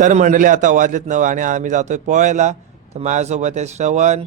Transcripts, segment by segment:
तर मंडळी आता वाजलेत 9 आणि आम्ही जातोय पोहायला. तर माझ्यासोबत आहे श्रवण,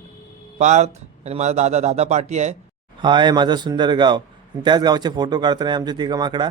पार्थ आणि माझा दादा. दादा पाटी आहे. हा आहे माझं सुंदर गाव. आणि त्याच गावचे फोटो काढताना आमचे तिघं माकडा.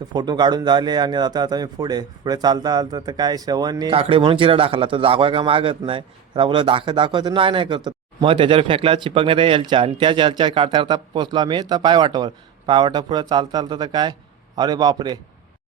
तर फोटो काढून झाले आणि आता आता मी पुढे पुढे चालता चालता तर काय श्रवणने काकडे म्हणून चिरा टाकला. तो दाखवाय का मागत नाही. तर बोला दाखव तर नाही करतो. मग त्याच्यावर फेकला चिपकण्यात यालच्या आणि त्याच यालच्या काढता काढता पोचलो आम्ही तर पायवाटावर. पायवाटा पुढं चालता चालता तर काय, अरे बापरे,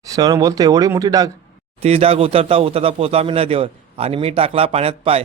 श्रवण बोलतो एवढी मोठी डाग. 30 डाग उतरता उतरता पोचलो आम्ही नदीवर आणि मी टाकला पाण्यात पाय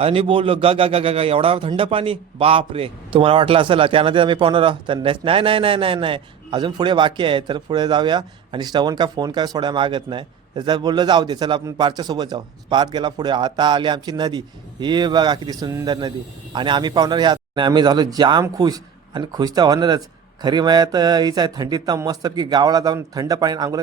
आणि बोललो ग ग ग ग ग एवढा थंड पाणी, बाप रे. तुम्हाला वाटलं असेल त्यानंतर आम्ही पाहणार आहोत तर नाही नाही नाही नाही नाही, अजून पुढे बाकी आहे. तर पुढे जाऊया. आणि श्रवण का फोन काय सोडायला मागत नाही. त्याच्यात बोललो जाऊ दे, चला आपण पारच्या सोबत जाऊ. पार गेला पुढे. आता आली आमची नदी. ही बघा किती सुंदर नदी. आणि आम्ही पाहणार ह्या. आणि आम्ही झालो जाम खुश. आणि खुश तर होणारच. खरी माया तर हीच आहे, थंडीत तर मस्त की गावाला जाऊन थंड पाणी आंघोळ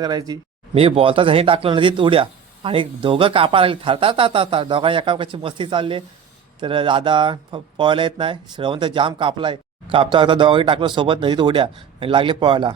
करायची. मी बोलताच हे टाकलं नदीत उड्या आणि दोघं कापायला लागले थारता दोघांनी एकाची मस्ती चालले. तर दादा पोहायला येत नाही, श्रवण तर जाम कापलाय. कापता कापता दोघांनी टाकलं सोबत नदीत उड्या आणि लागले पोहायला.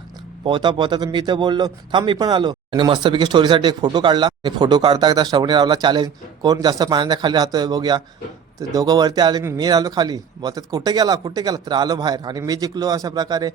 पोहता पोहता तर मी तर बोललो थांब मी पण आलो. आणि मस्तपैकी स्टोरीसाठी एक फोटो काढला. फोटो काढता काढता श्रवणी लावला चॅलेंज, कोण जास्त पाण्याच्या खाली राहतोय बघूया. तर दोघं वरती आले आणि मी आलो खाली. बोलतात कुठे गेला तर आलो बाहेर आणि मी जिंकलो. अशा प्रकारे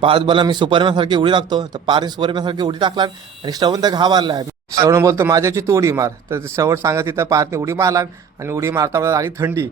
पार्थ बोला मी सुपरमॅन सारखी उडी टाकतो. तर पार्थ सुपरमॅन सारखी उडी टाकला आणि श्रवण तर घाबरलाय. श्रवण बोलतो माझ्याची तू उडी मार. तर श्रवण सांगत तिथं पार्थने उडी मारला आणि उडी मारता मारता आली थंडी.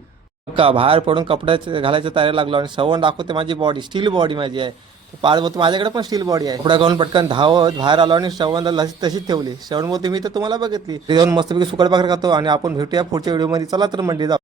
का बाहेर पडून कपडे घालायचं तयारी लागलो आणि श्रवण दाखवते माझी बॉडी, स्टील बॉडी माझी आहे. तर पार्थ बोलतो माझ्याकडे पण स्टील बॉडी आहे. कपडा घालून पटकन धावत बाहेर आलो आणि श्रवणला तशीच ठेवली. श्रवण बोलते मी तर तुम्हाला बघितली. जाऊन मस्तपैकी सुकड भाकर खातो आणि आपण भेटूया पुढच्या व्हिडिओमध्ये. चला तर मंडळी जाऊ.